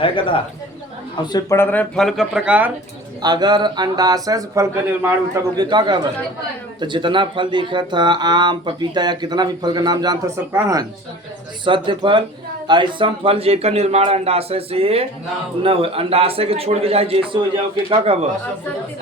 है गधा। हमसे पढ़त रहे फल का प्रकार। अगर अंडाशय से फल का निर्माण होता है वो क्या कहब? तो जितना फल दिखा था आम पपीता या कितना भी फल का नाम जानता सब कहाँ है? सत्य फल। ऐसा फल जेकर निर्माण अंडाशय से न हो, अंडाशय के छोड़ के जाए जैसे हो जाओ के क्या कहब?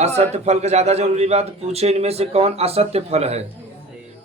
असत्य फल का ज्यादा जरूरी बात पूछे इनमें से कौन असत्य फल है।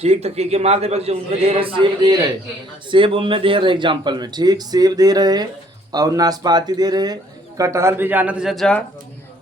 ठीक तो के मार दे जो उनमें दे रहे सेब दे रहे, सेब उनमें दे रहे एग्जाम्पल में, ठीक सेब दे रहे और नाशपाती दे रहे। कटहल भी जानत जज्जा,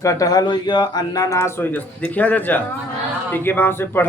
कटहल हो गया अन्नानास हो गया देखिए जज्जा। ठीक बात से पढ़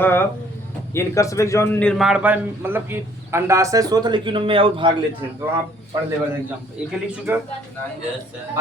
इनकर सब जो निर्माण बा मतलब कि अंडाशय सोच लेकिन उनमें और भाग लेते हैं तो वहाँ पढ़ ले एग्जाम्पल एक लिख चुका।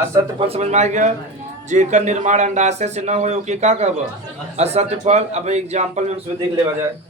असत्य फल समझ में आ गया जेकर निर्माण अंडाशय से न हो के का कहब? असत्य फल। अब एग्जाम्पल में उसमें देख लेवा जाए।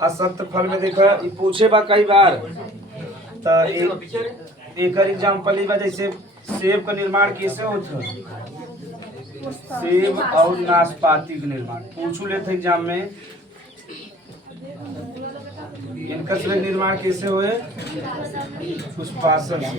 असत्य फल में देखा ये पूछे बा कई बार तो एक एग्जाम्पल ही बा जैसे सेब का निर्माण कैसे होता है? सेब और नाशपाती का निर्माण पूछू लेते एग्जाम में। इनका से निर्माण कैसे हुए? पुष्पासन से।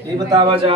ये बतावा जा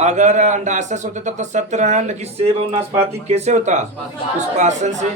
अगर अंडाशय होते तब तो सत्य रहा लेकिन सेब और नाशपाती कैसे होता? पुष्पासन से।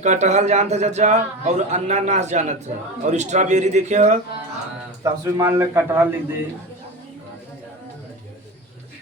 कटहल जानता जज्जा और अन्नानास जानत है और स्ट्रॉबेरी देखे हो तब से मान ले कटहल लिख दे।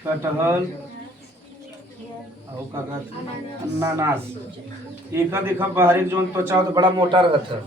कटहल और अन्नानास एक देखा बाहरी जो त्वचा हो तो बड़ा मोटा रहता है।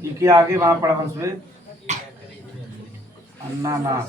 इनके आगे वहां पड़ा हमसे अन्नानास।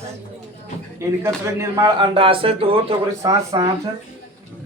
इनका सब निर्माण अंडाशय तो हो तो साथ साथ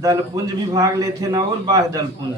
दलपुंज भी भाग लेते ना और बाह्य दलपुंज।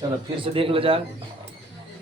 चलो फिर से देख लो जा।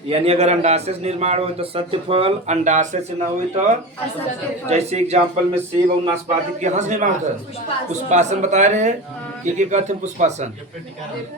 यानी अगर अंडाशय से निर्माण हो तो सत्य फल, अंडाशय से ना हो तो जैसे एग्जाम्पल में सेब और नाशपाती के यहाँ से निर्माण होता है पुष्पासन बता रहे हैं। ये कहते हैं पुष्पासन।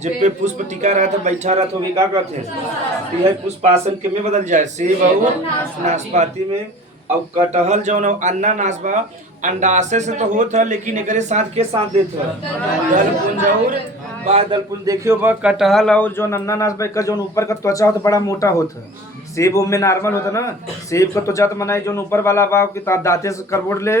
जब पे पुष्प टिका रहा था बैठा रहा था क्या कहते हैं? तो यह पुष्पासन के में बदल जाए सेब और नाशपाती में। और कटहल जो अन्नानास बा अंडाशय से तो होता है लेकिन एक साथ के साथ देते हैं दलपुंज और बाह्य दलपुंज। देखियो बा कटहल और जो अन्नानास बा का जो ऊपर का त्वचा होता बड़ा मोटा होता है। सेब में नॉर्मल होता ना, सेब का त्वचा तो मनाई जो ऊपर वाला बा कि दांते से करवोट ले।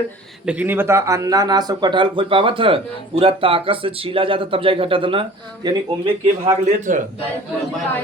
लेकिन ये बता अन्नानास और कटहल खोज पावत है पूरा ताकत से छीला जाता तब जाए घटत ना। यानी उनमें के भाग लेत है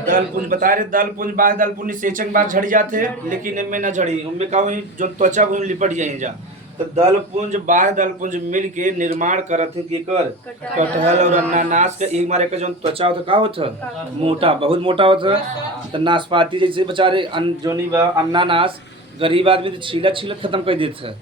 दलपुंज बता रहे। दलपुंज बाह्य दलपुंज सेचन बार झड़ जाते लेकिन इनमें न झड़ी उनमें का जो त्वचा भूमि लिपट जाए जा। तो दलपुंज बाह्य दलपुंज मिल के निर्माण करत है केकर? कटहल और अन्नानास का एक मारे का जो त्वचा होता का होता मोटा बहुत मोटा होता। तो नाशपाती जैसे बेचारे जोनी बा अन्नानास गरीब आदमी तो छीला छीला खत्म कर देते है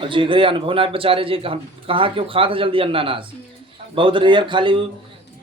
और जेगरे अनुभव ना बेचारे जे हम कहाँ क्यों खाता जल्दी अन्नानास बहुत रेयर खाली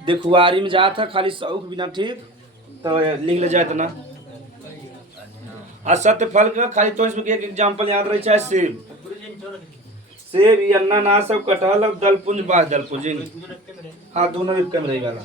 देखुआरी में जाता खाली शौक बिना। ठीक तो लिख ले जाए तो ना असत्य फल का खाली तो इसमें एक एग्जाम्पल याद रहे चाहे सेब सेब अन्नानास और कटहल और दलपुंज बाह्य दलपुंज। हाँ दोनों एक कम रही वाला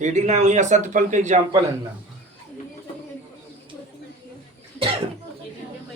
हेडिंग ना हुई असत्य फल का एग्जाम्पल है ना।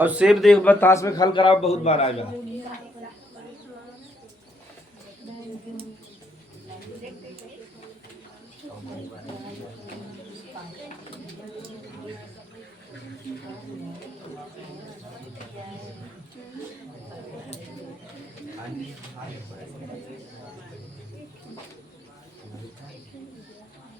और सेब देख बतास में खल कराओ बहुत बार आएगा।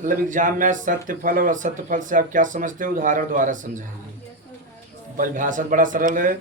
मतलब एग्जाम में सत्य फल और असत्य फल से आप क्या समझते हो उदाहरण द्वारा समझाइए। परिभाषा बड़ा सरल है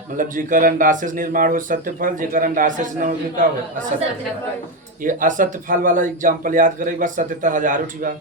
मतलब जेकर अंडाशय से निर्माण हो सत्य फल जेकर अंडाशय से न हो क्या हो असत्य फल। ये असत्य फल वाला एग्जाम्पल याद करें बस सत्यता हजारों ठीक है।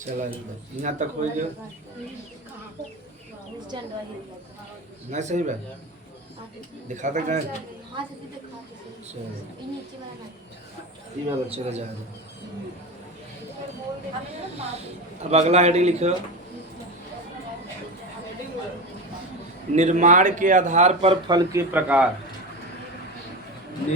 चला यहाँ तक हो गया नहीं सही बात दिखाते गए चला जाएगा। अब अगला हेडिंग लिखो निर्माण के आधार पर फल के प्रकार।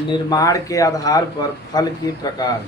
निर्माण के आधार पर फल के प्रकार।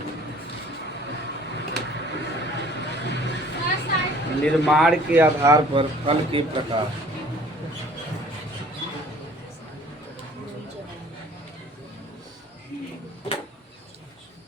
निर्माण के आधार पर फल के प्रकार।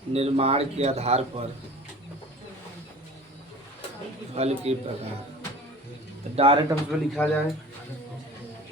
निर्माण के आधार पर फल के प्रकार, तो डायरेक्ट हम इसमें लिखा जाए,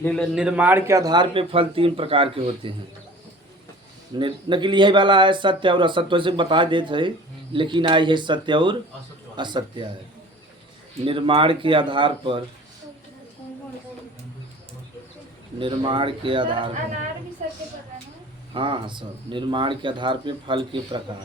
निर्माण के आधार पे फल 3 प्रकार के होते हैं। नकली यही वाला है सत्य और असत्य, से बता देते हैं, लेकिन आई है सत्य और असत्य है। निर्माण के आधार पर, निर्माण के आधार पर, हाँ सब निर्माण के आधार पे फल के प्रकार।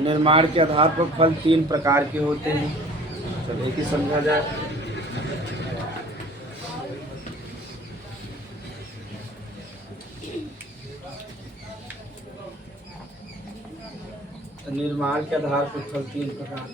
निर्माण के आधार पर फल 3 प्रकार के होते हैं। चलो एक ही समझा जाए। निर्माण के आधार पर फल 3 प्रकार।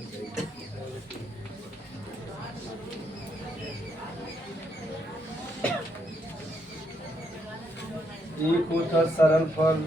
एक होता सरल फल,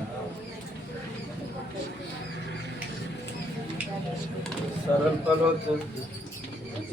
सरल फल होता,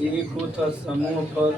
एक होता समूह फल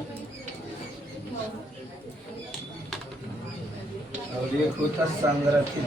और एक होता संग्रहित।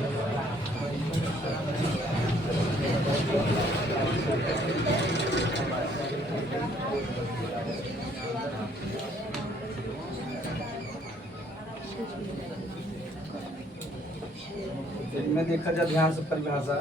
में देखा जाए ध्यान से परिभाषा,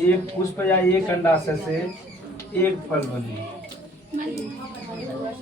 एक पुष्प या एक अंडाशय से एक फल बने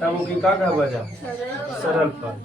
तब वो का कहवा जा सरल फल।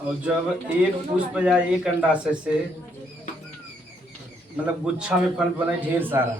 और जब एक पुष्प या एक अंडाशय से मतलब गुच्छा में फल बने ढेर सारा,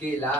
केला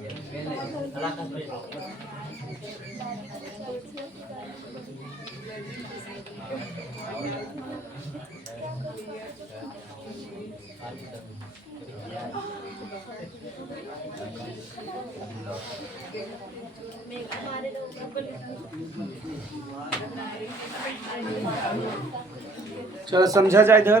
चलो समझा जाए इधर,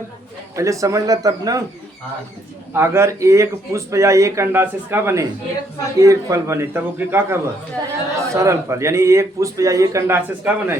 पहले समझ ला तब ना। अगर एक पुष्प या एक अंडा से का बने एक फल बने तब ओके का कहब सरल फल। यानी एक पुष्प या एक अंडा से का बने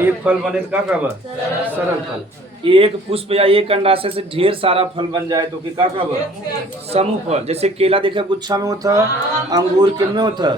एक फल बने तो का कहब सरल फल। एक पुष्प या एक अंडाशय से ढेर सारा फल बन जाए तो का कहब समूह फल। जैसे केला देखे गुच्छा में होता, अंगूर के में होता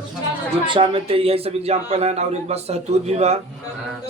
गुच्छा में, तो यही सब एग्जाम्पल है। और एक बार सहतूत भी बा,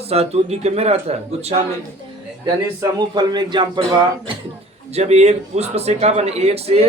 सहतूत भी के में रहता है गुच्छा में, यानी समूह फल में एग्जाम्पल बा। जब एक पुष्प से का बने एक से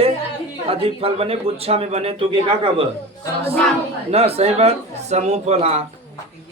अधिक फल बने गुच्छा में बने तो का कहब ना, सही बात समूह फल। हाँ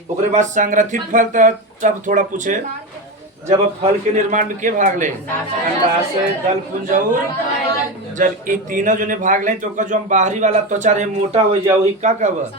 ओकरे बाद संग्रहित फल, तब थोड़ा पूछे जब फल के निर्माण में के भाग ले अंडाशय दल पुंज और जब ये तीनों जो ने भाग ले तो जो हम बाहरी वाला त्वचा रहे मोटा हो जाए वही का कहब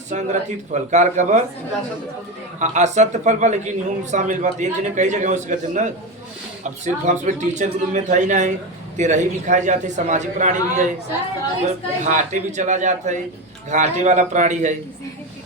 संग्रहित फल कार कहब। हाँ असत्य फल बा, लेकिन हम शामिल बात एक जने कई जगह हो सकते ना। अब सिर्फ हम सब टीचर ग्रुप में था ही नहीं, तेरही भी खाए जाते, सामाजिक प्राणी भी है, घाटे भी चला जाता है, घाटे वाला प्राणी है।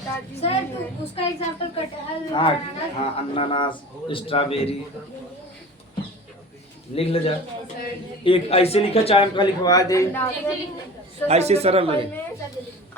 सर तो उसका एग्जांपल कटहल, हाँ अनानास, स्ट्रॉबेरी लिख ले जा। एक ऐसे लिखा चाहे हम लिखवा दे, ऐसे सरल है।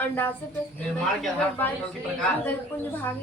अंडाशय पे निर्माण के आधार पर प्रकार पुंज भाग।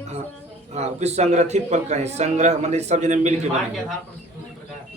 हाँ कुछ संग्रहित फल कहें, संग्रह मतलब सब जने मिल के बने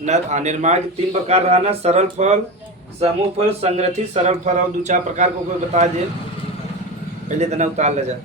न। निर्माण के 3 प्रकार रहा ना, सरल फल, समूह फल, संग्रहित सरल फल। और 2-4 प्रकार को कोई बता दे, पहले तना उतार ले जा।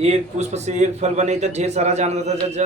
एक पुष्प से एक फल बने तो ढेर सारा जानता था जज,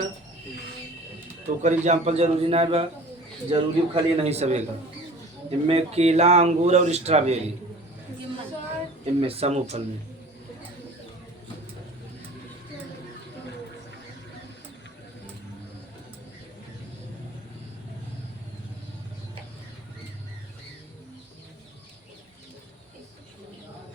तो कर एग्जाम्पल जरूरी ना बा, जरूरी खाली नहीं सवेगा। इनमें केला, अंगूर और स्ट्रॉबेरी, इनमें समूह फल में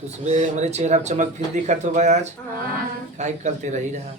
तो सुबह हमारे चेहरा पे चमक फिर दिखत हो भाई आज काहे कल ते रही रहा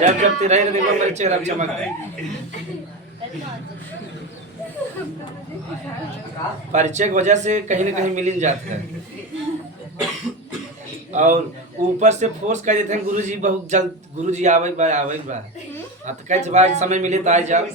जब जब ते रही देखो हमारे चेहरा पे चमक परिचय की वजह से कहीं ना कहीं मिल जाता है और ऊपर से फोर्स कर देते हैं गुरुजी बहुत जल्द गुरुजी आवे बा अब कई बार समय मिले तो आ जाओ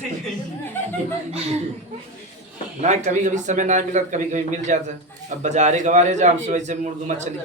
ना कभी कभी समय ना मिला कभी कभी मिल जाता अब बाजारे गवारे जा हम वैसे मुर्गुमा चली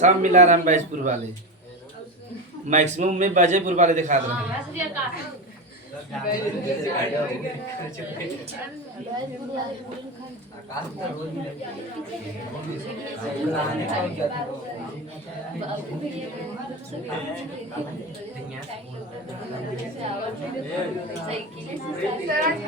सब मिला रहा बैजपुर वाले मैक्सिमम में बाजेपुर वाले दिखा रहे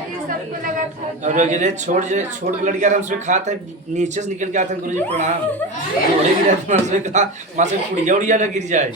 और गिरे छोड़ के लड़कियां हमसे खाते नीचे से निकल के आते हैं गुरुजी प्रणाम घोड़े गिरा तो हमसे कहा मां से पुड़िया उड़िया ना गिर जाए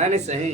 नहीं सही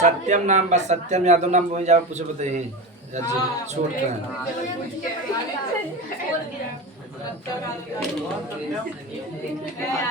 सत्यम नाम बस सत्यम यादव नाम वही जाओ पूछो बताइए छोड़ कर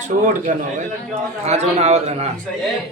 छोड़ कर नो हाँ जो ना आवत रहना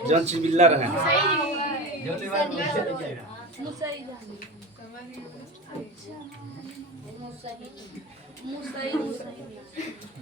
जो चिबिल्ला रहे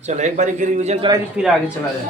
चलो एक बार रिवीजन कराएंगे फिर आगे चला जाए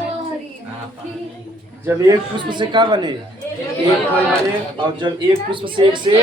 जब एक पुष्प से क्या बने एक फल बने और जब एक पुष्प से एक से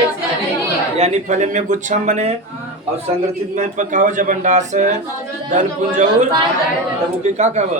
यानी फल में गुच्छम बने और संगठित में पर कहो जब अंडास दल पुंजौर तब वो क्या कहो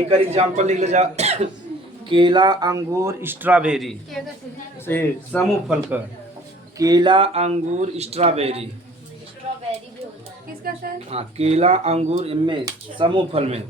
एक एग्जांपल लिख ले जा केला अंगूर स्ट्रॉबेरी से समूह फल का केला अंगूर स्ट्रॉबेरी किसका सर? हाँ केला अंगूर में समूह फल में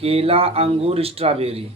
केला अंगूर स्ट्रॉबेरी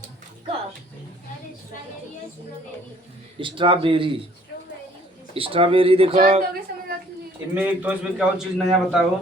स्ट्रॉबेरी स्ट्रॉबेरी देखो इनमें एक तो इसमें क्या चीज नया बताओ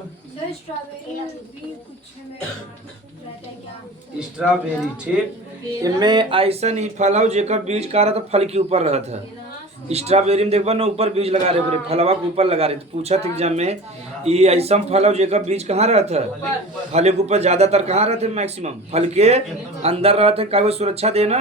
स्ट्रॉबेरी ठीक इनमें ऐसा नहीं फल हो जेकर बीज का रहा था फल के ऊपर रहा था स्ट्रॉबेरी में देखबा ना ऊपर बीज लगा रहे फलवा के ऊपर लगा रहे तो पूछा था एग्जाम में ये ऐसा फल हो जेकर बीज कहाँ रहता है फल के ऊपर ज्यादातर कहाँ रहते मैक्सिमम फल के अंदर रहते कागज सुरक्षा देना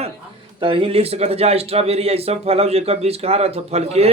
तो ही लिख सकता जा स्ट्रॉबेरी ऐसा फल हो जेकर बीज कहाँ रहता फल के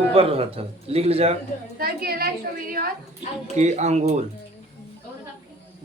ऊपर रहता लिख ले जा के अंगूर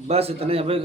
बस इतने हमें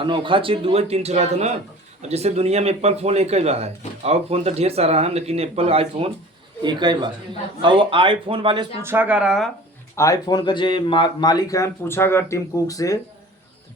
अनोखा चीज दो तीन ठे रहता ना अब जैसे दुनिया में एप्पल फोन एक ही बार है और फोन तो ढेर सारा है लेकिन एप्पल आईफोन एक ही बार और वो आईफोन वाले से पूछा गा रहा आईफोन का जो मालिक है पूछा गा टिम कुक से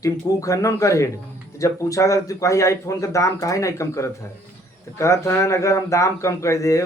टिम कुक है ना उनका हेड जब पूछा गा तो कहीं आईफोन का दाम काहे नहीं कम करत है तो कहते हैं अगर हम दाम कम कर दे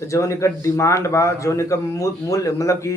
तो जो इनका डिमांड बा जो इनका मूल्य मतलब कि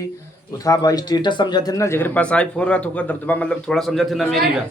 उठा बा स्टेटस समझते ना जगह पास आईफोन रहा तो दबदबा मतलब थोड़ा समझते ना मेरी बा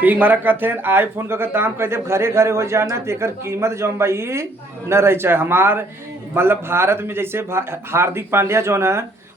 पीक मारा कहते हैं आईफोन का अगर दाम कह दे घरे घरे हो जाए ना तो एक कीमत जो भाई न रह चाहे हमार मतलब भारत में जैसे हार्दिक पांड्या जो है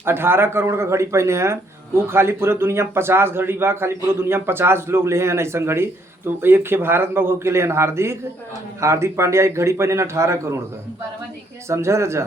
18 करोड़ का घड़ी पहने हैं वो खाली पूरे दुनिया में 50 घड़ी बा खाली पूरे दुनिया में 50 लोग ले हैं ऐसा घड़ी तो एक के भारत में हो के लिए हार्दिक पांड्या एक घड़ी पहने 18 करोड़ का समझा जा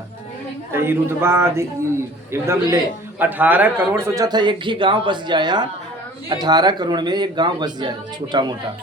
तो ये रुतबा एकदम ले 18 करोड़ सोचा था एक ही गांव बस जाए 18 करोड़ में एक गांव बस जाए छोटा मोटा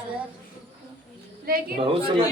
बहुत समझ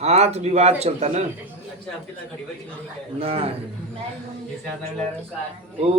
हाथ विवाद चलता ना वो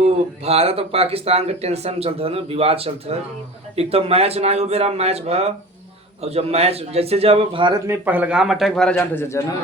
भारत और पाकिस्तान का टेंशन चलता है ना विवाद चलता है एक तो मैच ना हो बेरा मैच भाव और जब मैच जैसे जब भारत में पहलगाम अटैक भारत जानते चल ना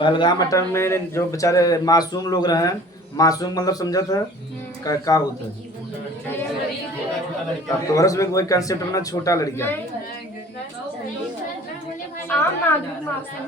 पहलगाम अटैक में जो बेचारे मासूम लोग रहे मासूम मतलब समझा था क्या होता है अब तो वर्ष में कोई कंसेप्ट में छोटा लड़किया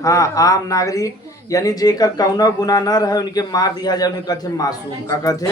हाँ आम नागरिक यानी जेकर कौनो गुनाह न रहे उनके मार दिया जाए उन्हें कहते मासूम का कहते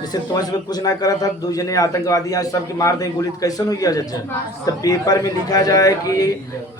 जैसे तुम्हें में कुछ ना करा था दो जने आतंकवादी हैं सबके मार दें गोली कैसे हो गया जैसे तो पेपर में लिखा जाए कि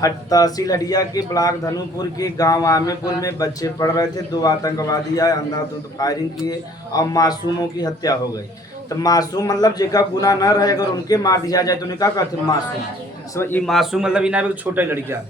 तहसील हडिया के ब्लॉक धनुपुर के गांव आमेपुर में बच्चे पढ़ रहे थे 2 आतंकवादी आए अंधाधुंध फायरिंग किए और मासूमों की हत्या हो गई तो मासूम मतलब जेकर गुनाह न रहे अगर उनके मार दिया जाए तो उन्हें क्या कहते मासूम ये मासूम मतलब इना छोटा लड़किया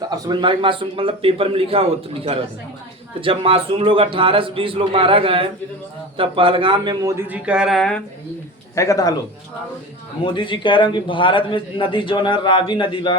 तो अब समझ में मासूम मतलब पेपर में लिखा हो तो लिखा रहता तो जब मासूम लोग 18 से 20 लोग मारा गए, तब पहलगाम में मोदी जी कह रहे हैं, है कथा लोग, मोदी जी कह रहे हैं कि भारत में नदी जो है रावी नदी बा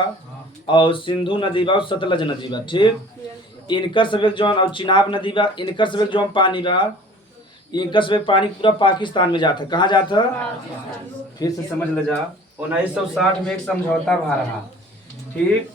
और सिंधु नदी बा और सतलज नदी बा, ठीक। इनकर सब जो और चिनाब नदी बा, इनकर सब जो पानी बा, इनकर सब पानी पूरा पाकिस्तान में जाता है। कहाँ जाता है? फिर से समझ ले जा। 1960 में एक समझौता भा रहा, ठीक।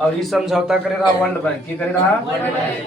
और ये समझौता करे रहा वर्ल्ड बैंक, की करे रहा,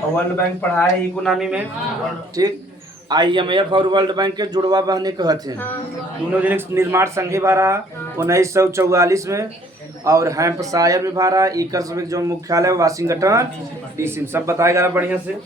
और वर्ल्ड बैंक पढ़ा है इकोनॉमी में, ठीक। IMF और वर्ल्ड बैंक के जुड़वा बहने कहते हैं। दोनों जन निर्माण संघे भरा 1944 में, और हैम्पशायर में भरा। इकर सब जो मुख्यालय वाशिंगटन DC, सब बताएगा बढ़िया से।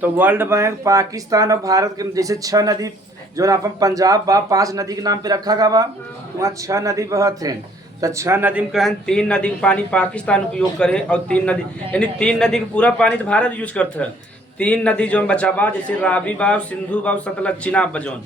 तो वर्ल्ड बैंक पाकिस्तान और भारत के जैसे 6 नदी जो अपन पंजाब बा 5 नदी के नाम पे रखा गया बा, तो वहाँ 6 नदी बहत हैं। तो 6 नदी में कहें 3 नदी का पानी पाकिस्तान उपयोग करे, और 3 नदी यानी 3 नदी का पूरा पानी तो भारत यूज करता है। 3 नदी जो बचा बा, जैसे रावी बा, सिंधु बा, सतलज, चिनाब बजौन,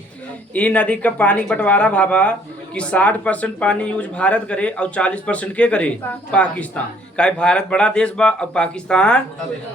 ई नदी का पानी बंटवारा भाबा कि 60% पानी यूज भारत करे और 40% के करे पाकिस्तान। काहे भारत बड़ा देश बा और पाकिस्तान,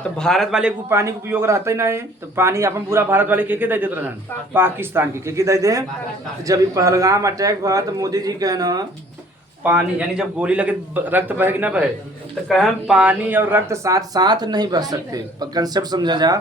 तो भारत वाले को पानी का उपयोग रहता ही नहीं, तो पानी अपन पूरा भारत वाले के दे देते रहन, पाकिस्तान के दे दे। तो जब ये पहलगाम अटैक हुआ तो मोदी जी कहना पानी यानी जब गोली लगे रक्त बहे कि ना बहे, तो कहें पानी और रक्त साथ साथ नहीं बह सकते, कंसेप्ट समझा जा।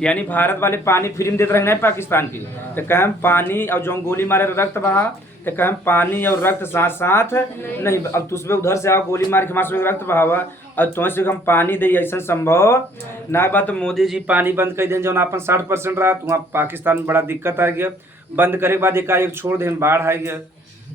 यानी भारत वाले पानी फ्री में देते रहे नहीं पाकिस्तान की, तो कहें पानी और जो गोली मारे रक्त बहा, तो कहें पानी और रक्त साथ साथ नहीं। अब तुझे उधर से आओ गोली मार के हमारे रक्त बहावा और तुम से हम पानी दे, ऐसा संभव ना बात। तो मोदी जी पानी बंद कर दें, जो अपन 60% रहा, तो वहाँ पाकिस्तान में बड़ा दिक्कत आ गया। बंद करे के बाद एकाएक छोड़ दें, बाढ़ आ गया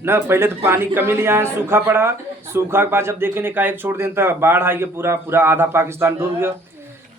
ना। पहले तो पानी कमी लिया, सूखा पड़ा, सूखा के बाद जब देखे एकाएक छोड़ दें तब बाढ़ आ गया, पूरा आधा पाकिस्तान डूब गया।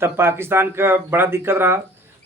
तब पाकिस्तान का बड़ा दिक्कत रहा।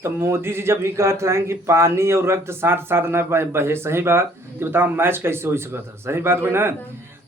तो मोदी जी जब भी कहते हैं कि पानी और रक्त साथ साथ न बहे, सही बात, तो बताओ मैच कैसे हो सकता था? सही बात भाई ना।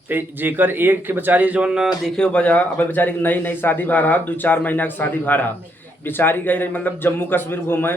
तो जेकर एक के बेचारी जो देखे हो बजा, अब बेचारी नई नई शादी भा रहा, 2-4 महीना के शादी भा रहा, बेचारी गई रही मतलब जम्मू कश्मीर घूमे,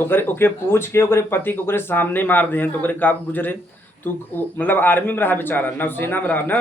ओके पूछ के ओकरे पति को ओकरे सामने मार दे, तो ओकरे का गुजरे। तू मतलब आर्मी में रहा बेचारा, नौसेना में रहा ना,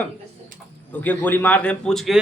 ओके गोली मार दे पूछ के।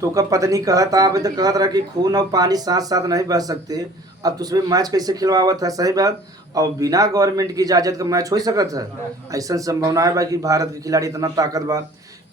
तो का पत्नी कहता अभी तो कहत रहा कि खून और पानी साथ साथ नहीं बह सकते। अब तुझमें मैच कैसे खिलवावत है? सही बात। और बिना गवर्नमेंट की इजाज़त का मैच हो सकत है? ऐसा संभावना है कि भारत के खिलाड़ी इतना ताकत बा।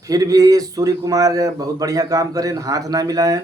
फिर भी सूर्य कुमार बहुत बढ़िया काम करें, हाथ ना मिलाएं,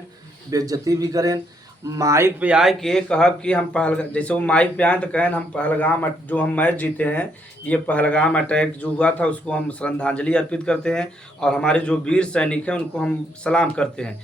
बेइज्जती भी करें। माइक पे आए के कहब कि हम जैसे वो माइक पे आए तो कहें हम पहलगाम जो हम मैच जीते हैं, ये पहलगाम अटैक जो हुआ था उसको हम श्रद्धांजलि अर्पित करते हैं, और हमारे जो वीर सैनिक हैं उनको हम सलाम करते हैं।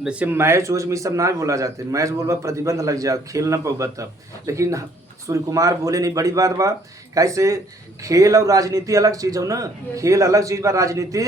वैसे मैच वोच में सब ना बोला जाते, मैच बोलवा प्रतिबंध लग जाए, खेल ना पा तब। लेकिन सूर्य कुमार बोले नहीं, बड़ी बात बा। कैसे खेल और राजनीति अलग चीज़ हो ना, खेल अलग चीज़ बा, राजनीति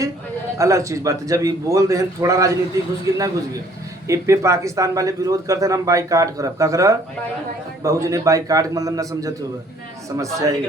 अलग चीज़ बा। तो जब ये बोल दे थोड़ा राजनीति घुस गया ना घुस गया, ए पे पाकिस्तान वाले विरोध करते हम बाईकाट करब, का करब? बहुत जने बाईकाट मतलब ना समझते हुए समस्या ही।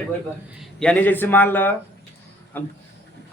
यानी जैसे मान ला हम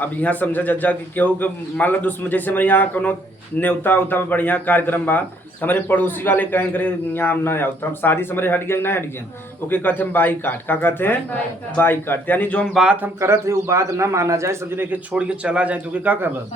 अब यहाँ समझा जा कि केहू के मान ला दुश्मन, जैसे हमारे यहाँ कोनो न्योता उता बढ़िया कार्यक्रम बा, हमारे पड़ोसी वाले कहें करे यहाँ हम ना आओ, तो हम शादी से हमारे हट गए ना हट गए, ओके कहते हैं बाईकाट। का कहते हैं? बाईकाट। यानी जो हम बात हम करत है वो बात ना माना जाए, समझने के छोड़ के चला जाए, तो क्या करब?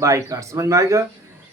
बाईकाट। समझ में आएगा?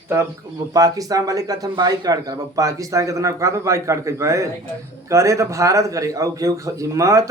तब पाकिस्तान वाले कहते हम बाईकाट कर, पाकिस्तान के तना कहा बाईकाट कर पाए, करे तो भारत करे। और केहू हिम्मत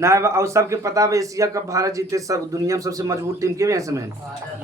ना, और सबके पता बा एशिया कप भारत जीते, सब दुनिया में सबसे मजबूत टीम के समय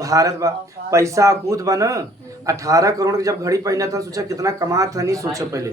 भारत बा। पैसा कूद बा ना, 18 करोड़ की जब घड़ी पहना था, सोचा कितना कमा था, नहीं सोचो पहले।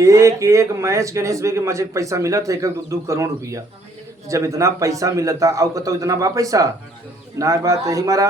एक मैच के नहीं के मजे पैसा मिला था, 1-2 करोड़ रुपया। जब इतना पैसा मिला था और कतो इतना बा पैसा ना बात यही हमारा।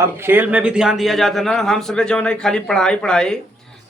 अब खेल में भी ध्यान दिया जाता ना, हम सब जो नहीं खाली पढ़ाई,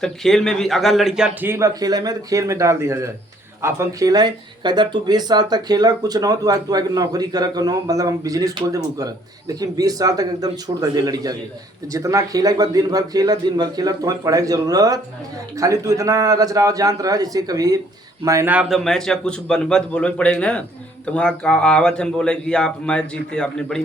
तो खेल में भी अगर लड़कियां ठीक बा खेले में, तो खेल में डाल दिया जाए। अपन खेले कदर तू 20 साल तक खेला कुछ ना हो, तू आगे नौकरी कर कनो, मतलब हम बिजनेस खोल दे वो कर, लेकिन 20 साल तक एकदम छोड़ दे लड़किया के। तो जितना खेला के बाद दिन भर खेला तुम्हें पढ़ाई की जरूरत, खाली तू इतना रच रहा जानत रहा। जैसे कभी मैन ऑफ द मैच या कुछ बनबत बोलो पड़ेगा ना, तो वहाँ आवत हम बोले कि आप मैच जीते, आपने बड़ी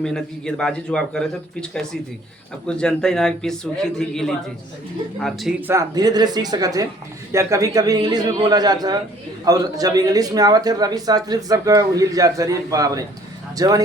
मेहनत की, गेंदबाजी जो आप कर रहे थे, तो पिच कैसी थी? अब कुछ जनता ही ना कि पिच सूखी थी, गीली थी। हाँ ठीक सा धीरे धीरे सीख सकते हैं। या कभी कभी इंग्लिश में बोला जाता है, और जब इंग्लिश में आवत है रवि शास्त्री सबका हिल जाता है, बाप रे जवानी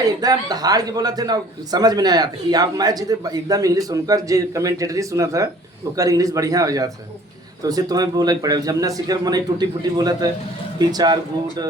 एकदम दहाड़ के बोला थे ना, समझ में नहीं आया था कि आप मैच जीते। एकदम इंग्लिश उनका जो कमेंटेटरी सुना था वो कर इंग्लिश बढ़िया हो जाता है। तो उसे तुम्हें बोला ही पड़ेगा। जब ना सीखे मैंने टूटी फूटी बोला था, pitch are good,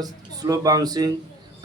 slow bouncing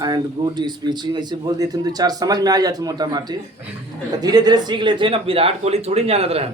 and good speeching, ऐसे बोल देते तो चार समझ में आ जाते मोटा माटी। तो धीरे धीरे सीख लेते हैं ना। विराट कोहली थोड़ी नहीं जानत रहे।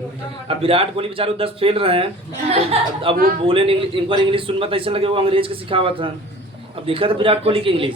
अब विराट कोहली बेचारे 10 फेल रहे हैं, तो अब वो बोले नहीं, एक बार इंग्लिश सुनवा तो ऐसा लगे वो अंग्रेज के सिखावत हैं। अब देखा था विराट कोहली की इंग्लिश,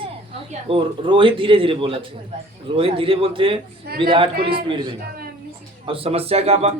और रोहित धीरे धीरे बोला थे, रोहित धीरे बोलते विराट कोहली स्पीड में। अब समस्या का बा,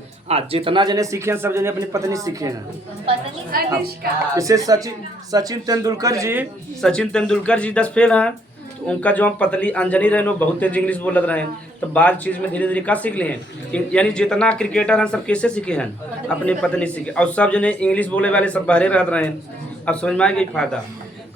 जितना जने सीखे हैं सब जने अपनी पत्नी सीखे हैं। जैसे सचिन तेंदुलकर जी 10 फेल हैं, तो उनका जो हम पतली अंजनी रहे वो बहुत तेज इंग्लिश बोलत रहे हैं। तो बाद चीज में धीरे धीरे का सीख लिए हैं। यानी जितना क्रिकेटर हैं सब कैसे सीखे हैं, अपनी पत्नी सीखे। और सब जने इंग्लिश बोले वाले सब बाहरे रहते रहे हैं। अब समझ में आ गई फायदा।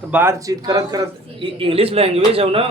तो बातचीत करत करत इंग्लिश लैंग्वेज है ना,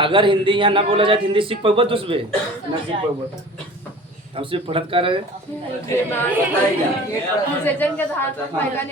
अगर हिंदी यहाँ ना बोला जाए तो हिंदी सीख पाओ दूसरे ना सीख पाओ। हम सिर्फ पढ़त कर रहे।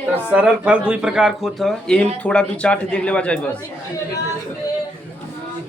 तो सरल फल 2 प्रकार को था, एम थोड़ा 2-4 देख लेवा जाए बस।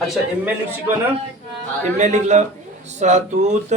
अच्छा इनमें लिख सीखो ना, इनमें लिख लो सहतूत,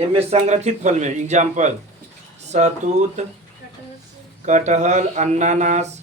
इनमें संग्रथित फल में एग्जाम्पल सहतूत, कटहल, अनानास,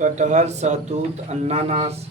कटहल, सहतूत, अनानास,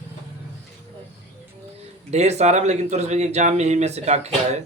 ढेर सारा, लेकिन तो एग्जाम में ही में से टाक है।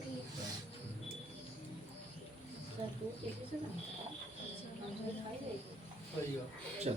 चल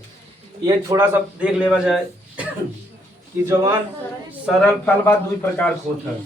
ये थोड़ा सा देख लेवा जाए कि जवान सरल फल बा 2 प्रकार के होता है।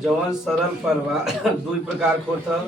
जवान सरल फल बा 2 प्रकार के होता है।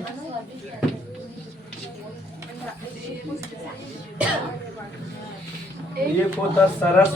एक होता सरस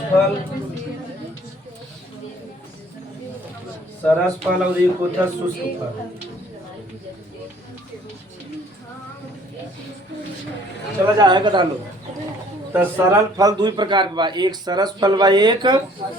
फल और एक होता शुष्क फल। चला जाएगा डालो। तो सरल फल 2 प्रकार के बा, एक सरस फल बा, एक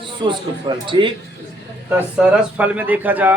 शुष्क फल। ठीक, तो सरस फल में देखा जा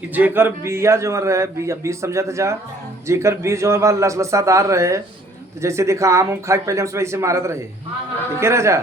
कि जेकर बिया जो रहे, बीज समझा जा, जेकर बीज जो बा लसलसादार रहे। तो जैसे देखा आम खाए पहले हम सब ऐसे मारत रहे, ठीक है राजा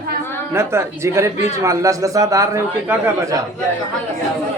न, तो जेकर बीज में लसलसादार रहे ओके का बचा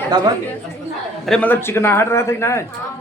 तब, अरे मतलब चिकनाहट रहा था ना।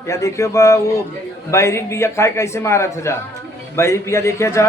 या देखियो बा वो बैरिक बिया खाए कैसे मारा था जा, बैरिक बिया देखे जा,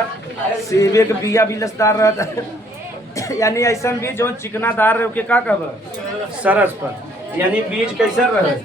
सेबे के बिया भी लसदार रहा था। यानी ऐसा बीज जो चिकनादार रहे ओके का कहब सरस पर। यानी बीज कैसे रहे,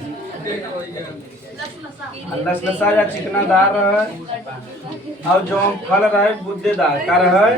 लसलसा या चिकनादार रहे, और जो फल रहे गुद्देदार का रहे।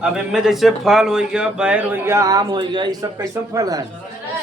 अब इनमें जैसे फल हो गया, बैर हो गया, आम हो गया, ये सब कैसा फल है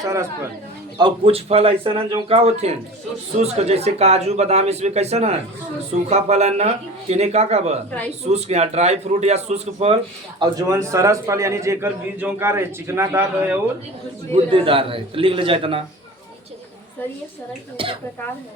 सरस फल। और कुछ फल ऐसा है जो का होते हैं शुष्क, जैसे काजू बादाम, इसमें कैसा है सूखा फल है ना, इन्हें का शुष्क या ड्राई फ्रूट या शुष्क फल। और जो सरस फल यानी जेकर बीज जो का रहे चिकनादार रहे और गुद्देदार रहे। तो लिख ले जाए तना।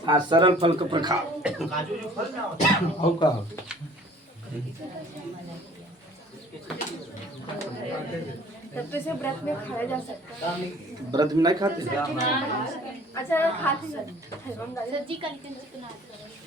हाँ सरल फल का प्रकार और का तब तो इसे व्रत में खाया जा सकता है। व्रत में नहीं खाते। अच्छा खाते सब्जी का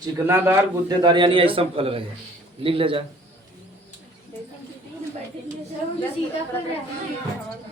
चिकनादार गुद्देदार यानी ऐसा फल रहे। लिख ले जा।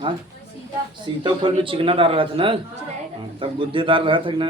हाँ सीताफल में चिकनादार रहा था ना, तब गुद्देदार रहा था ना।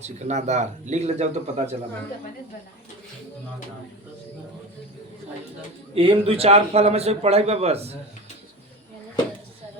चिकनादार लिख ले जाओ तो पता चला। एम 2-4 फल हमें से पढ़ाई बा बस।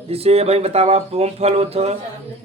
जिसे भाई बतावा पोम फल होता,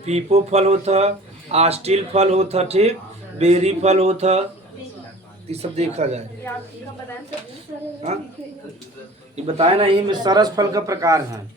पीपो फल होता, आस्टील फल होता, ठीक, बेरी फल होता, ये सब देखा जाए। हाँ ये बताए ना, ये में सरस फल का प्रकार है।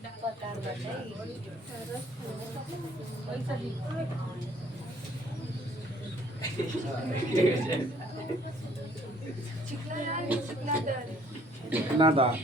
चिकनादार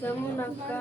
समूह नक्का,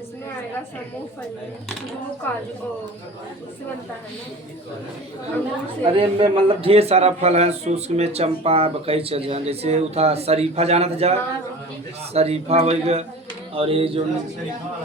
इसमें आएगा समूह फल में जो काजू से बनता है ना, अंगूर से। अरे में मतलब ढेर सारा फल है, शुष्क में चंपा कई चीज है, जैसे उठा शरीफा जाना था जा, शरीफा हो गया, और ये जो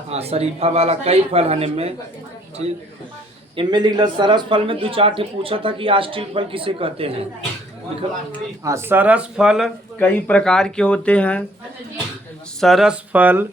हाँ शरीफा वाला कई फल है इनमें। ठीक, इनमें लिख लो सरस फल में 2-4 ठे पूछा था कि आष्टील फल किसे कहते हैं। हाँ, सरस फल कई प्रकार के होते हैं। सरस फल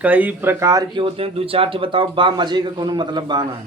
कई प्रकार के होते हैं, 2-4 ठे बताओ, बा मजे का कोनो मतलब बा ना है।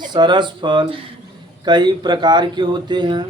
सरस फल कई प्रकार के होते हैं,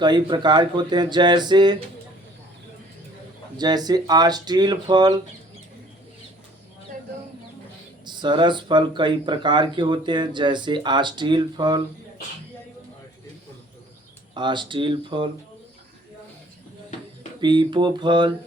कई प्रकार के होते हैं, जैसे जैसे आष्टील फल। सरस फल कई प्रकार के होते हैं, जैसे आष्टील फल, आष्टील फल, पीपो फल,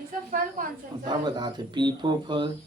ये सब फल कौन से हैं सर? बताते, पीपो फल,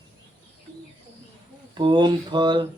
पोम फल,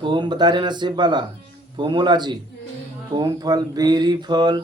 पोम बता रहे ना सेब वाला, पोमोलॉजी, पोम फल, बेरी फल।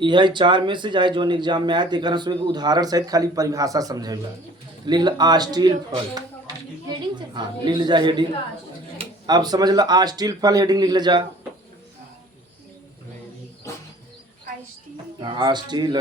यह 4 में से जाए जो एग्जाम में आए तेकर उसमें उदाहरण सहित खाली परिभाषा समझेगा। लिख लो आष्टील फल, हेडिंग से हाँ लिख ले जा हेडिंग। अब समझ लो आष्टील फल, हेडिंग लिख ले जा। आष्टील,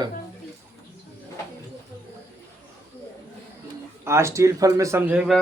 आष्टील फल में समझेगा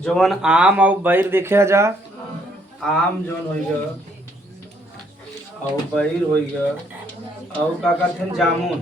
जवन आम और बैर देखे जा, आम जवन होइगा और बैर होइगा और का कहते हैं जामुन।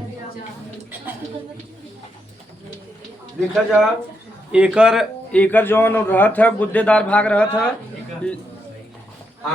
देखा जा एकर जवन रहत है गुद्देदार भाग रहत है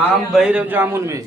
आम बैर और जामुन में,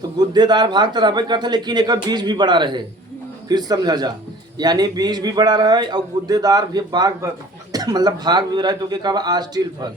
तो गुद्देदार भाग तो रहबे करता, लेकिन एकर बीज भी बड़ा रहे। फिर समझा जा, यानी बीज भी बड़ा रहे और गुद्देदार भी भाग मतलब भाग भी रहे, तो के कब आष्टील फल,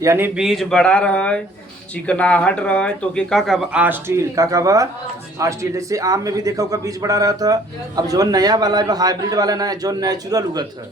यानी बीज बड़ा रहे, चिकनाहट रहे, तो के का कब आष्टील, का कब आष्टील। जैसे आम में भी देखो का बीज बड़ा रहता है। अब जो नया वाला है हाइब्रिड वाला ना है, जो नेचुरल उगत है,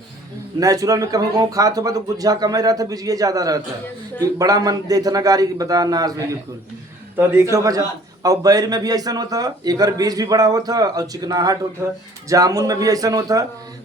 नेचुरल में कभी कहूँ खात होगा तो गुज्जा कम ही रहता है, बीज ज्यादा रहता है कि बड़ा मन देता ना गाड़ी की बता नाज में बिल्कुल। तो देखो बचा, और बैर में भी ऐसा होता, एकर बीज भी बड़ा होता और चिकनाहट होता। जामुन में भी ऐसा होता,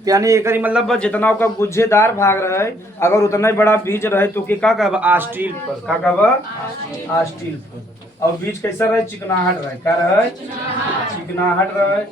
यानी एक मतलब जितना का गुज्जेदार भाग रहे, अगर उतना ही बड़ा बीज रहे तो के का कहब आष्टील फल, का कहब आष्टील फल। और बीज कैसा रहे, चिकनाहट रहे, का रहे चिकनाहट रहे।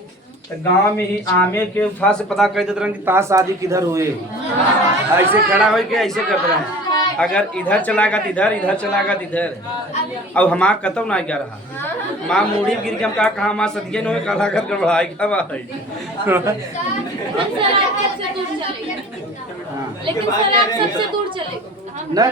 तो गांव में ही आमे के उठा से पता कर देते रहे कि ता शादी किधर हुए, ऐसे खड़ा हो के ऐसे करते रहे, अगर इधर चलागा तो इधर, इधर चलागा तो इधर। अब हमार कतौ ना गया रहा, माँ मूड़ी गिर के हम कहा माँ सदिये न हो कला कर बढ़ाई क्या बात है। लेकिन सर आप सबसे दूर चले ना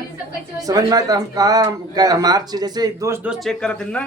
समझ में आया, तो हम कहा हमार से जैसे दोस्त चेक करते ना,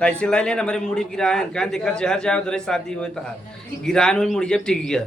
तो ऐसे लाई लेना हमारे मुड़ी गिरायन, कहें देखा जहर जाए उधर शादी हुए तहार गिरायन हुई मुड़ी जब टिक गया।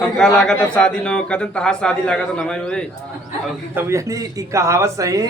हम कहा लागा तब शादी न हो, कहते तहार शादी लागा तो नमय हुए। तब यानी ई कहावत सही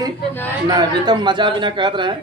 ना, अभी तब मजा भी ना कहत रहे।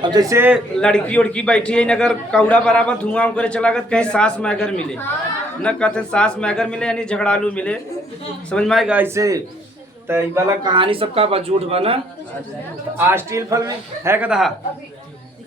अब जैसे लड़की उड़की बैठी है, अगर कौड़ा बराबर धुआं करे चला गया, कहीं सास में अगर मिले न, कहते सास में अगर मिले यानी झगड़ालू मिले, समझ में आएगा ऐसे। तो ये वाला कहानी सबका झूठ बना। आष्टील फल में है कदा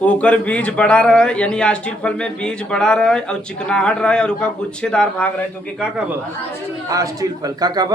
ओकर बीज बड़ा रहे, यानी आष्टील फल में बीज बड़ा रहे और चिकनाहट रहे और ओका गुच्छेदार भाग रहे, तो के का कब आष्टील फल, का कब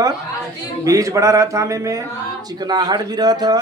बीज बड़ा रहता में चिकनाहट भी रहता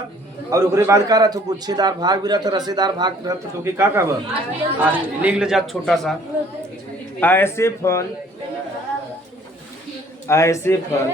और ओकरे बाद का रहता गुच्छेदार भाग भी रहता, रसेदार भाग रहता, तो के का कब लिख ले जा छोटा सा। ऐसे फल, ऐसे फल,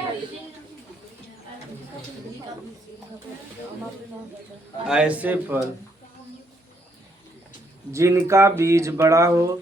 ऐसे फल जिनका बीज बड़ा हो,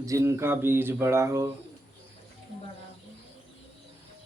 जिनका बीज बड़ा हो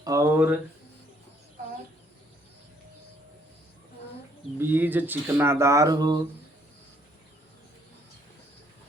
और बीज चिकनादार हो,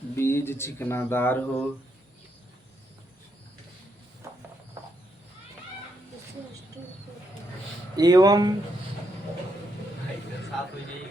बीज चिकनादार हो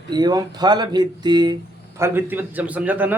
एवं फल भित्ति जब समझा था ना,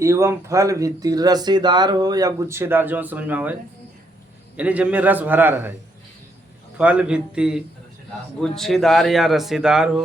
एवं फल भित्ति रसेदार हो या गुच्छेदार, जो समझ में आवे यानी जिनमें रस भरा रहे। फल भित्ति गुच्छेदार या रसेदार हो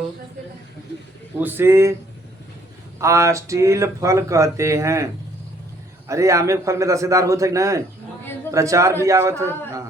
उसे आस्टील फल कहते हैं। अरे आमे के फल में रसेदार होते है ना, प्रचार भी आवत है। हाँ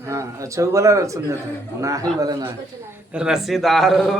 हाँ, अच्छा वो वाला समझत है ना, ही वाला ना रसेदार हो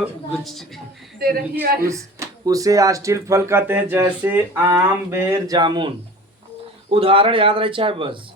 उसे आस्टील फल कहते हैं, जैसे आम बेर जामुन। उदाहरण याद रहे चाहे बस,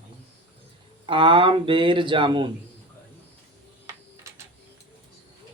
आम बेर जामुन,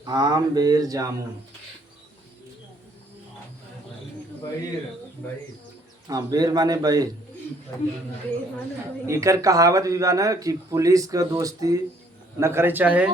आम बेर जामुन। हाँ बेर माने बहिर। एकर कहावत भी बा ना कि पुलिस के दोस्ती न करे चाहे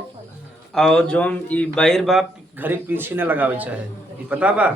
और जो ई बहिर बा घरे के पीछे न लगावे चाहे। ये पता बा?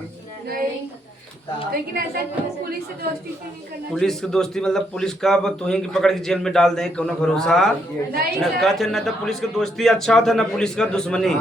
लेकिन ऐसा पुलिस से दोस्ती क्यों नहीं करना? पुलिस की दोस्ती मतलब पुलिस कब तुहें की पकड़ के जेल में डाल दें, कोनो भरोसा न कहते न। तो पुलिस की दोस्ती अच्छा होता न पुलिस का दुश्मनी।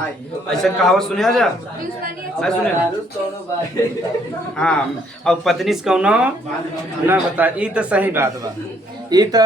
ऐसा कहावत सुनिया जा मैं सुने। हाँ और पत्नी से कौनो न बता, ई तो सही बात बा। ई तो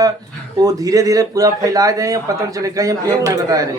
वो धीरे धीरे पूरा फैला दे, पता न चले कहीं हम एक नहीं बता रहे।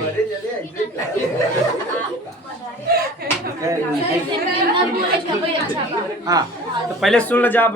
हाँ तो पहले सुन लो जब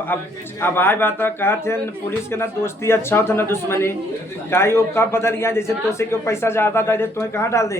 अब आए बात कहते पुलिस के ना दोस्ती अच्छा होता ना दुश्मनी का वो कब बदल गया। जैसे तो से क्यों पैसा ज्यादा दे दे तुम्हें कहाँ डाल दे।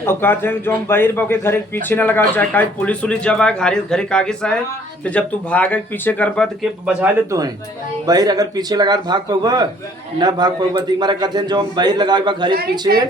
और कहते हैं जो हम बहिर बो के घर के पीछे ना लगा चाहे का पुलिस उलिस जब आए घर के आगे से आए तो जब तू भाग पीछे कर बद के बजा ले तो है बहिर अगर पीछे लगा तो भाग पाऊगा न भाग पाऊगा। तो हमारा कहते हैं जो हम बहिर लगा घर के पीछे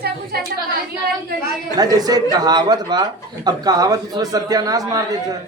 ना, जैसे कहावत बा। अब कहावत उसमें सत्यानाश मार देता है।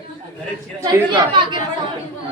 ठीक बा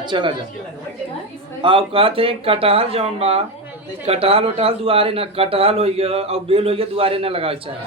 चला जा। अब कहते हैं कटहल जौन बा, कटहल उटहल दुआरे न कटहल हो गया और बेल हो गया दुआरे न लगा चाहे,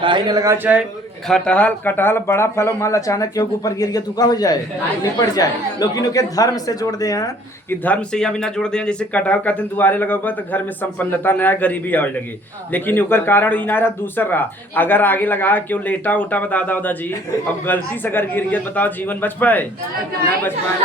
काहे न लगा चाहे। कटहल बड़ा फल माल अचानक के ऊपर गिर गया तो का हो जाए, निपट जाए। लेकिन उनके धर्म से जोड़ दे हैं कि धर्म से यह भी ना जोड़ दे हैं। जैसे कटहल कहते हैं दुआरे लगा हुआ तो घर में संपन्नता नया गरीबी आने लगे। लेकिन ओकर कारण ई ना रहा, दूसर रहा। अगर आगे लगा क्यों लेटा उठा दादा उदा जी अब गलती से अगर गिर गया बताओ जीवन बच पाए ना बच पाए।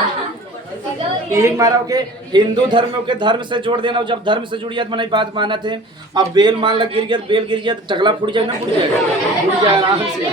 यही मारा के हिंदू धर्म के धर्म से जोड़ देना। जब धर्म से जुड़ी मैंने बात माना थे। अब बेल मान लग गिर गया, बेल गिर गया तो टकला फूट जाए ना, फूट जाएगा, फूट जाए आराम से।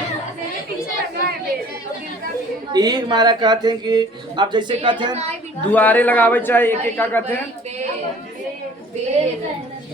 एक मारा कहते हैं कि अब जैसे कहते हैं दुआरे लगावे चाहे एक एक का कहते हैं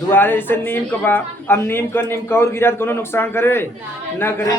दुआरे। जैसे नीम का बा, अब नीम का और गिरा तो कोनो नुकसान करे ना करे,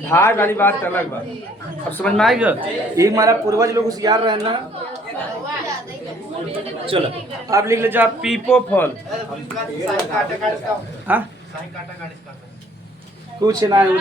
धार वाली बात अलग बा। अब समझ में आएगा। एक हमारा पूर्वज लोग होशियार रहे ना। चलो आप लिख लीजिए पीपो फल। हाँ कुछ ना तो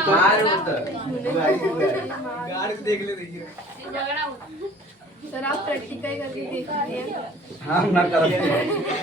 सर आप प्रैक्टिकल करके देख लीजिए। हाँ ना कर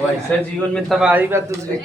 वैसे जीवन में तबाही बा दूसरे।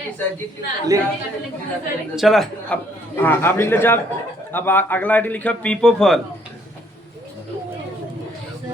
चलो अब हाँ आप लिख लीजिए। अब अगला हेडिंग लिखा पीपो फल।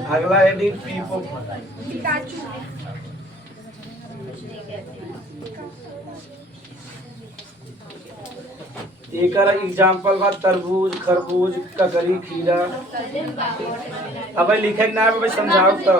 अगला हेडिंग पीपो फल। एक एग्जाम्पल बा तरबूज खरबूज ककड़ी खीरा। अब लिखे ना है भाई समझाओ तो।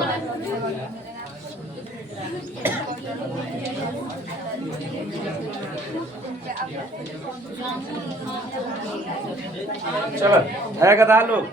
चलो है गधा लोग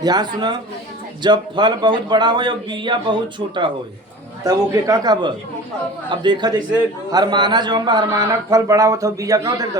ध्यान सुनो। जब फल बहुत बड़ा हो और बिया बहुत छोटा हो तब ओके का कब। अब देखा जैसे हरमाना जो हम हरमाना फल बड़ा होता है बिया का होता है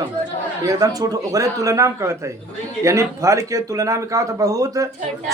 एकदम छोटा, ओकरे तुलना में कहते हैं। यानी फल के तुलना में का होता बहुत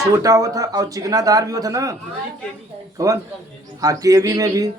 छोटा होता और चिकनादार भी होता ना। कौन हाँ केवी में भी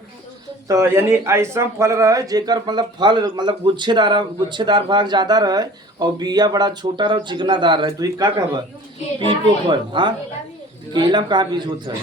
तो यानी ऐसा फल रहे जेकर मतलब फल मतलब गुच्छेदार भाग ज्यादा रहे और बिया बड़ा छोटा रहे चिकनादार रहे तो का कहब पीपो फल। हाँ केला में कहाँ बीज होता है।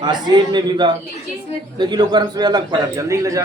हाँ सेब में भी बा लेकिन लोग हमसे अलग पड़ा। जल्दी ले जा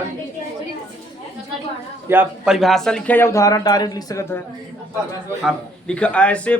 या परिभाषा लिखे या उदाहरण डायरेक्ट लिख सकते हैं। आप लिखा ऐसे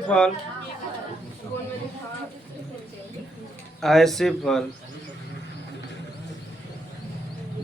फल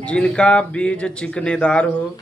जिनका बीज चिकनेदार हो,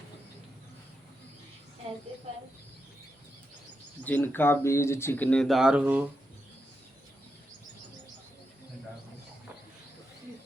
जिनका बीज चिकनेदार हो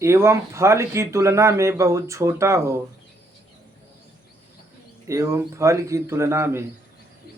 एवं फल की तुलना में बहुत छोटा हो, एवं फल की तुलना में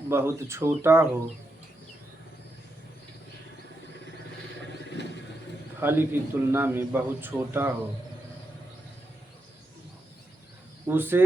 बहुत छोटा हो, फल की तुलना में बहुत छोटा हो, उसे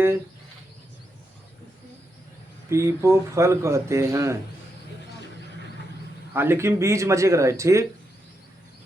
पीपो फल कहते हैं। हाँ लेकिन बीज मजे का रहे, ठीक।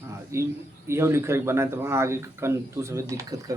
हाँ यह लिखे बना तो वहाँ आगे कन तू सब दिक्कत कर।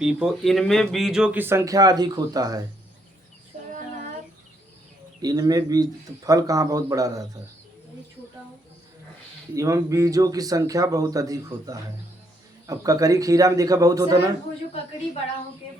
पीपो, इनमें बीजों की संख्या अधिक होता है। इनमें बीज तो फल कहाँ बहुत बड़ा रहता है, एवं बीजों की संख्या बहुत अधिक होता है। अब ककड़ी खीरा में देखा बहुत होता ना। वो जो ककड़ी बड़ा होके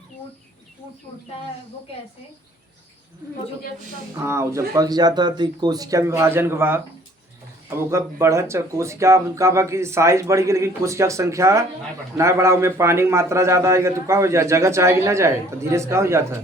फूटता है वो कैसे? हाँ जब पक जाता है तो कोशिका विभाजन के बाद अब ओकर बढ़त कोशिका का बा कि साइज बढ़ गई लेकिन कोशिका की संख्या ना बढ़ा, में पानी की मात्रा ज़्यादा आएगा तो क्या हो जाए, जगह चाहेगी ना जाए तो धीरे से क्या हो जाता है।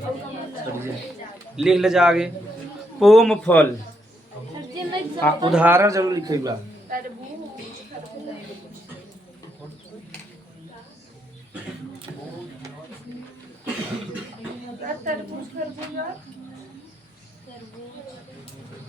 लिख ले जा आगे। पोम फल, हाँ उदाहरण जरूर लिखेगा।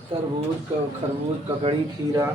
तरबूज, खरबूज, ककड़ी, खीरा।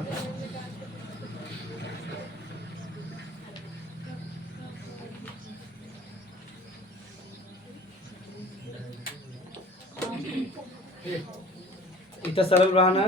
इतना सरल रहा ना।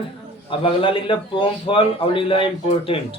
अब अगला लिख लो पोम फल और लिख लो इम्पोर्टेंट,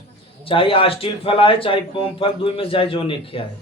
चाहे आस्टील फल आए चाहे पोम फल, दो में चाहे जो नहीं आए।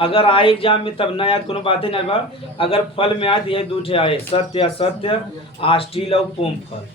अगर आए एग्जाम में तब ना याद कोनो बातें नहीं बा। अगर फल में आए ये दूठे आए, सत्य असत्य, आस्टील और पोम फल।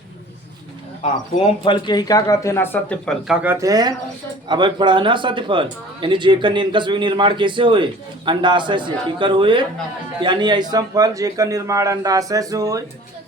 हाँ पोम फल के ही क्या कहते हैं ना, सत्य फल क्या कहते हैं। अब पढ़ा है ना सत्य फल, यानी जेकर निंकस निर्माण कैसे हुए, अंडाशय से किकर हुए, यानी ऐसा फल जेकर निर्माण अंडाशय से हुए।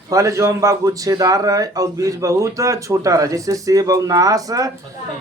फल जोम बा गुच्छेदार रहे और बीज बहुत छोटा रहे, जैसे सेब और नाश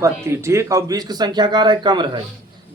पत्ती, ठीक। और बीज की संख्या का रहे कम रहे,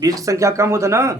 बीज की संख्या कम होता ना।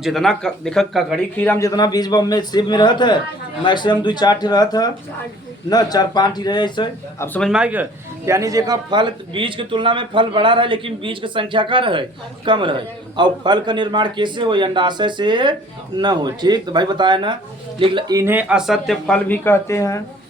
जितना देखा ककड़ी खीरा में जितना बीज में सेब में रहता है मैक्सिमम 2-4 रहता है ना, 4-5 रहे ऐसे। अब समझ में आ गया, यानी जेका फल बीज की तुलना में फल बड़ा रहे लेकिन बीज की संख्या का रहे कम रहे। और फल का निर्माण कैसे हो, अंडाशय से न हो, ठीक। तो भाई बताया ना, लिख इन्हें असत्य फल भी कहते हैं।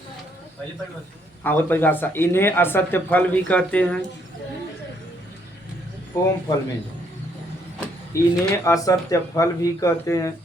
हाँ वो परिभाषा, इन्हें असत्य फल भी कहते हैं। पोम फल में इन्हें असत्य फल भी कहते हैं,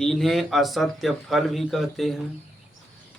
इन्हें असत्य फल भी कहते हैं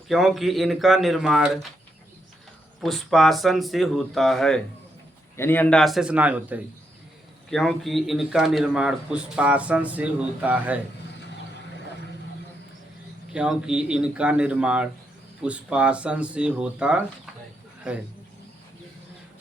क्योंकि इनका निर्माण पुष्पासन से होता है, यानी अंडाशय से ना होता है, क्योंकि इनका निर्माण पुष्पासन से होता है, क्योंकि इनका निर्माण पुष्पासन से होता है।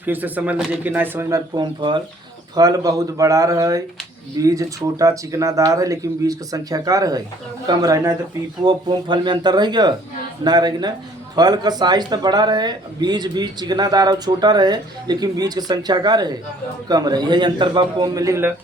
फिर से समझ लीजिए कि नहीं समझ में। पोम फल, फल बहुत बड़ा रहे, बीज छोटा चिकनादार है लेकिन बीज की संख्या का रहे कम रहे। ना तो पीपो और पोम फल में अंतर रह गया ना, रहेगी ना। फल का साइज तो बड़ा रहे, बीज भी चिकनादार और छोटा रहे लेकिन बीज की संख्या का रहे कम रहे, यही अंतर बा पोम में। लिख लो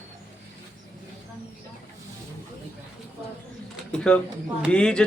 बीज,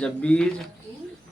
जब बीज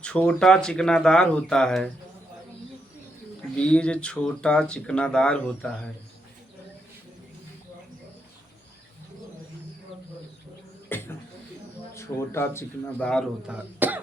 छोटा चिकनादार होता है, बीज छोटा चिकनादार होता है, छोटा चिकनादार होता है,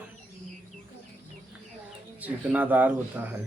चिकनादार होता है।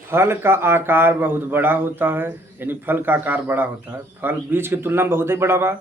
फल का आकार बहुत बड़ा होता है, यानी फल का आकार बड़ा होता है। फल बीज की तुलना में बहुत ही बड़ा बा,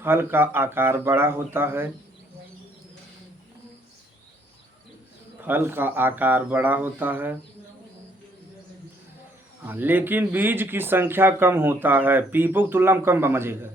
फल का आकार बड़ा होता है, फल का आकार बड़ा होता है। हाँ लेकिन बीज की संख्या कम होता है, पीपो की तुलना में कम बमजेगा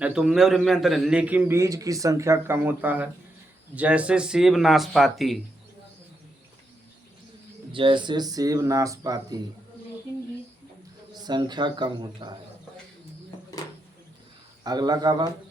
नहीं, तुम में और इनमें अंतर है। लेकिन बीज की संख्या कम होता है, जैसे सेब नाशपाती, जैसे सेब नाशपाती संख्या कम होता है। अगला का बात,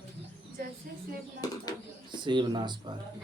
सेब नाशपाती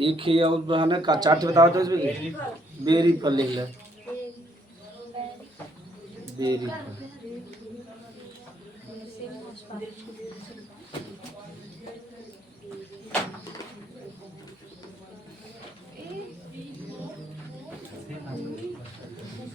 एक ही और ना का चार्ट बताओ तो इसमें बेरी फल लिख ले, बेरी फल।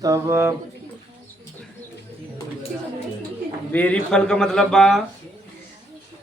तब बेरी फल का मतलब बा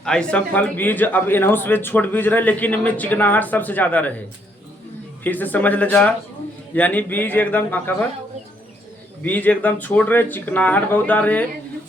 ऐसा फल बीज अब इनहू से छोट बीज रहे लेकिन इनमें चिकनाहट सबसे ज्यादा रहे। फिर से समझ ले जा, यानी बीज एकदम बीज एकदम छोट रहे, चिकनाहट बहुत रहे,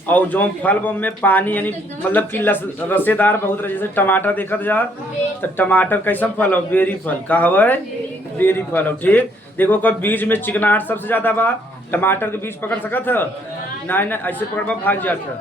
और जो फल में पानी यानी मतलब कि रसेदार बहुत रहे। जैसे टमाटर देखा जा तो टमाटर कैसा फल हो, बेरी फल का हवे, बेरी फल हो। ठीक, देखो कब बीज में चिकनाहट सबसे ज्यादा बा, टमाटर के बीज पकड़ सकत है नहीं ना, ऐसे पकड़वा भाग जाता।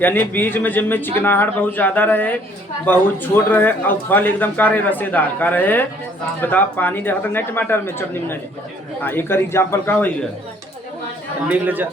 यानी बीज में जिनमें चिकनाहट बहुत ज्यादा रहे, बहुत छोट रहे, और फल एकदम का रहे, रसेदार का रहे। बता पानी देखा तो नहीं टमाटर में, चटनी में नहीं। हाँ, एक एग्जाम्पल का हो गया, लिख ले जा।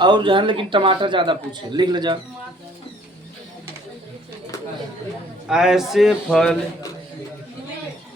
और जो है लेकिन टमाटर ज्यादा पूछे, लिख ले जा। ऐसे फल,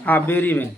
हाँ बेरी में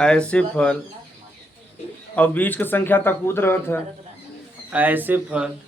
ऐसे फल, और बीज की संख्या तकूत रहत है। ऐसे फल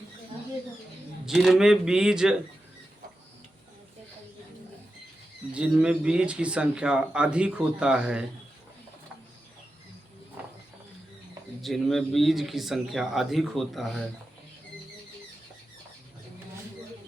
जिनमें बीज की संख्या अधिक होता है, जिनमें बीज की संख्या अधिक होता है,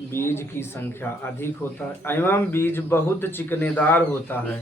बीज की संख्या अधिक होता है एवं बीज बहुत चिकनेदार होता है,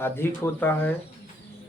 अधिक होता है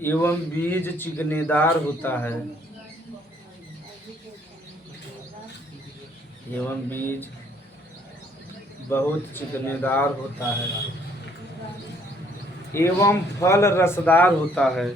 एवं बीज चिकनेदार होता है, एवं बीज बहुत चिकनेदार होता है, एवं फल रसदार होता है।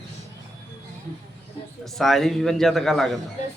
शायरी भी बन जाता का लागत है,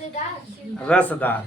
रसदार,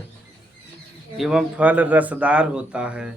एवं फल रसदार होता है,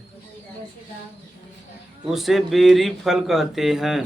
उसे बेरी फल कहते हैं।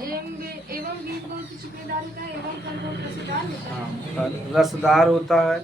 एवं बीज बहुत चिकनेदार होता है, एवं फल बहुत रसदार होता है। हाँ, फल रसदार होता है,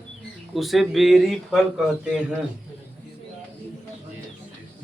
उसे बेरी फल कहते हैं,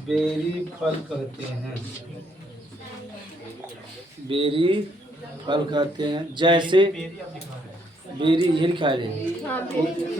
बेरी फल कहते हैं, बेरी फल कहते हैं। जैसे बेरी ये लिखा है,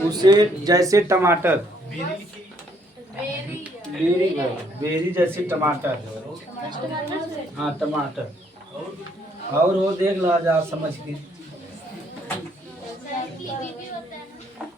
उसे जैसे टमाटर, बेरी जैसे टमाटर, हाँ टमाटर। और वो देख ला जा समझ के,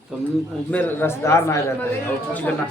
तो उसमें रसदार ना रहता है और कुछ करना।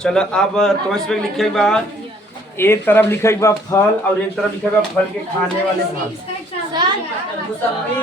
चलो अब तो इसमें लिखे बा, एक तरफ लिखे बा फल और एक तरफ लिखे बा फल के खाने वाले भाग।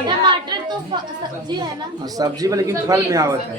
टमाटर तो सब्जी है ना, सब्जी में लेकिन फल में आवत है,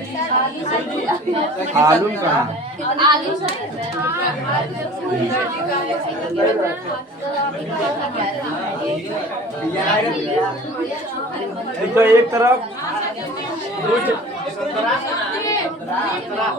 आलू में कहाँ? आलू देखो एक तरफ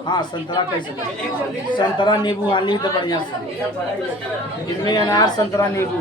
हाँ संतरा कैसे, संतरा नींबू आनी तो बढ़िया से, इनमें अनार संतरा नींबू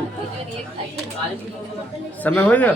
समय हो गया।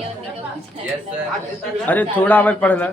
अरे थोड़ा अब पढ़ला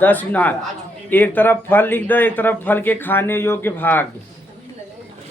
10 मिनट। एक तरफ फल लिख दो, एक तरफ फल के खाने योग्य भाग।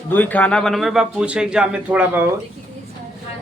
दुई खाना बनवे बा, पूछे एग्जाम में थोड़ा बहुत,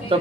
तो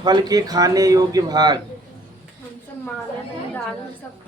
फल के खाने योग्य भाग।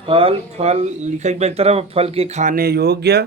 फल लिखे एक तरफ फल के खाने योग्य